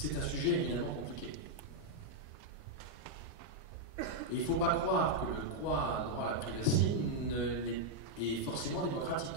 c'est un sujet éminemment compliqué. Et il ne faut pas croire que le droit à la privacy est forcément démocratique.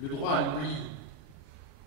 Le droit à l'oubli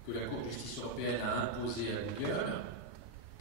que la Cour de justice européenne a imposé à Google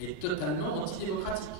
est totalement antidémocratique.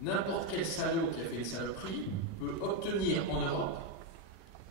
N'importe quel salaud qui a fait une saloperie peut obtenir en Europe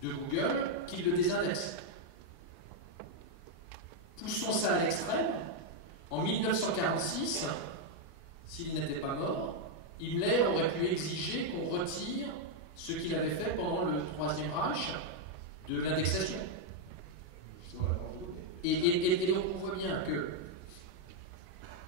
de Google qu'il le désindexe. Poussons ça à l'extrême. En 1946, s'il n'était pas mort, Himmler aurait pu exiger qu'on retire ce qu'il avait fait pendant le Troisième Reich de l'indexation. Et donc on voit bien que,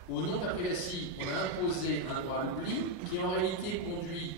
au nom de la privacy, on a imposé un droit à l'oubli qui en réalité conduit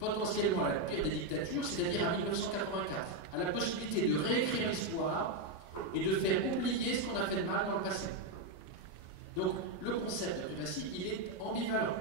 potentiellement à la pire des dictatures, c'est-à-dire à 1984, à la possibilité de réécrire l'histoire et de faire oublier ce qu'on a fait de mal dans le passé. Donc le concept de privacy, il est ambivalent.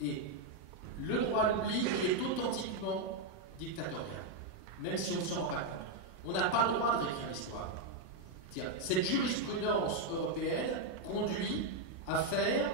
Et le droit à l'oubli est authentiquement dictatorial, même si on ne s'en rend pas compte. On n'a pas le droit de réécrire l'histoire. Cette jurisprudence européenne conduit à faire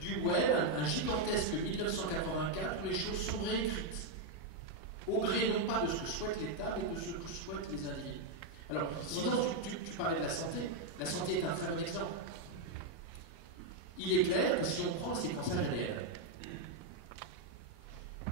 du web un gigantesque 1984 où les choses sont réécrites, au gré non pas de ce que souhaite l'État, mais de ce que souhaitent les individus. Alors, sinon, tu parlais de la santé est un très bon exemple. Il est clair que si on prend le séquençage ADN,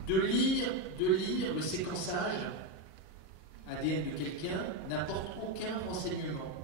de lire le séquençage ADN de quelqu'un n'apporte aucun renseignement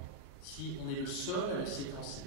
si on est le seul à le séquencer.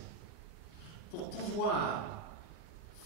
Pour pouvoir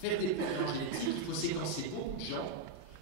faire des progrès génétiques, il faut séquencer beaucoup de gens,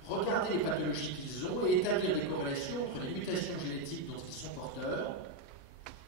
regarder les pathologies qu'ils ont et établir des corrélations entre les mutations génétiques dont ils sont porteurs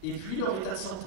et puis leur état de santé.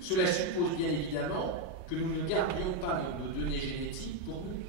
Cela suppose bien évidemment que nous ne gardions pas nos données génétiques pour nous.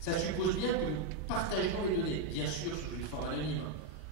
Ça suppose bien que nous partagions les données, bien sûr sous une forme anonyme.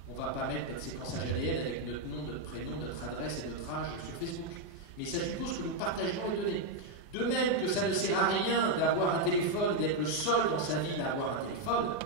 On ne va pas mettre notre séquençage ADN avec notre nom, notre prénom, notre adresse et notre âge sur Facebook. Mais ça suppose que nous partagions les données. De même que ça ne sert à rien d'avoir un téléphone, d'être le seul dans sa vie à avoir un téléphone,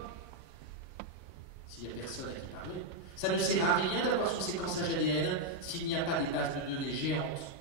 s'il n'y a personne à qui parler, ça ne sert à rien d'avoir son séquençage ADN s'il n'y a pas des bases de données géantes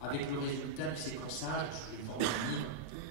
avec le résultat du séquençage sous une forme anonyme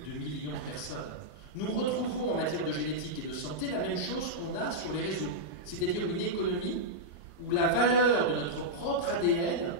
de millions de personnes. Nous retrouvons en matière de génétique et de santé la même chose qu'on a sur les réseaux, c'est-à-dire une économie où la valeur de notre propre ADN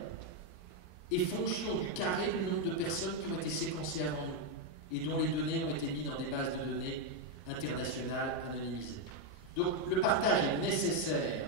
est fonction du carré du nombre de personnes qui ont été séquencées avant nous et dont les données ont été mises dans des bases de données internationales anonymisées. Donc le partage est nécessaire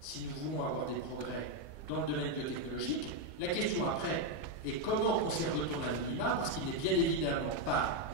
si nous voulons avoir des progrès dans le domaine biotechnologique. La question après est comment conserve-t-on l'anonymat, parce qu'il n'est bien évidemment pas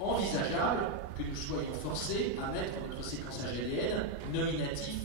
envisageable que nous soyons forcés à mettre notre séquençage ADN nominatif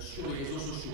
sur les réseaux sociaux.